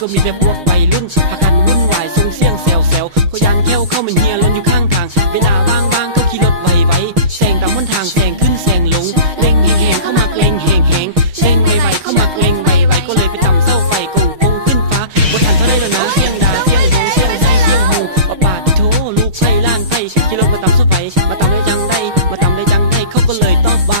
ก็มีแต่พวกวัยรุ่นพากันวุ่นวายส่งเสียงแซวเขายานแก้วเข้ามันเฮียล้นอยู่ข้างทางเวลาว่างก็ขี่รถไวแซงตามบนทางแซงขึ้นแซงลงเล่งแหงเข้ามาเล่งแหงแซงไวเข้ามาเล่งไวก็เลยไปตำเส้าไฟกงขึ้นฟ้าบนทันเท่าไรแล้วนะเสียงดาเสียงหงเสียงไส้เสียงหูป่าที่โถลูกไส้ล้านไฟขี่รถมาตำเส้าไฟมาตำได้จังได้เขาก็เลยตอบบา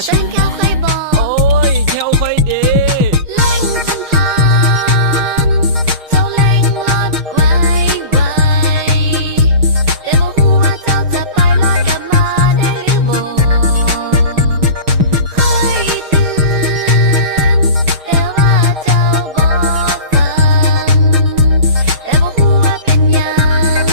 ด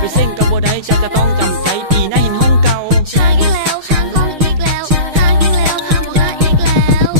ไปเส้นกับบัวใดจะต้องจำใจปีหน้าเห็นห้องเก่าค้างอีกแล้วค้างห้องอีกแล้วค้างอีกแล้วค้างบัวอีกแล้ว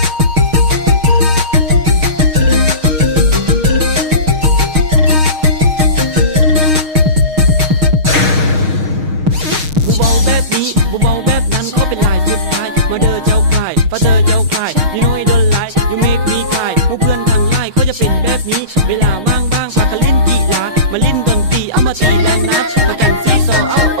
บูเบาแบบนี้บูเบาแบบนั้นเขาเป็นลายสุดท้ายมาเด้อเจ้าคลายฟาเดอร์เจ้าคลายยูโน่โดนไลน์ยูเมกมีคลายมูเพื่อนทางไลน์เขาจะเป็นแบบนี้เวลาว่างพากันเล่นกีฬามาเล่นดนตรีเอามาตีแรงนัดมากันซีซอเอาโอ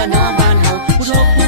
ละนอบ้านเฮาผู้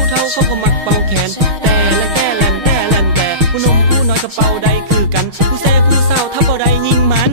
เฒ่าเขาก็มักเป่าแขนแต่ผู้หนุ่มผู้น้อยก็เป่าได้คือกันผู้แซ่ผู้เศร้าถ้าเป่าได้ยิงมัน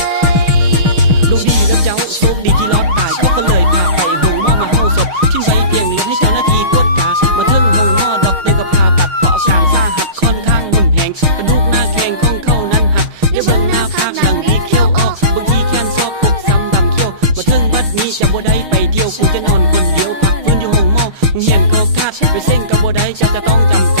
โชคดีที่รอดตายเขาก็เลยพาไปหงหม้อมาเข้าศพทิ้งไว้เพียงเลี้ยงให้เจ้าหน้าที่ตรวจกามาถึงหงหม้อดอกเลยก็พาตัดเพราะอาการสาหัสค่อนข้างหุ่นแหงกระดูกหน้าแข้งของเขานั้นหักเดี๋ยวเบิ่งหน้าภาคหลังดีเขี้ยวออกบางทีแขนซอกปกซ้ำดำเขี้ยวมาถึงวัดนี้จะบ่ได้ไปเที่ยวกูจะนอนคนเดียวพักฟื้นอยู่หงหม้อเหียนก็คาดไปเส้นกับบ่ได้จะต้องจำใจ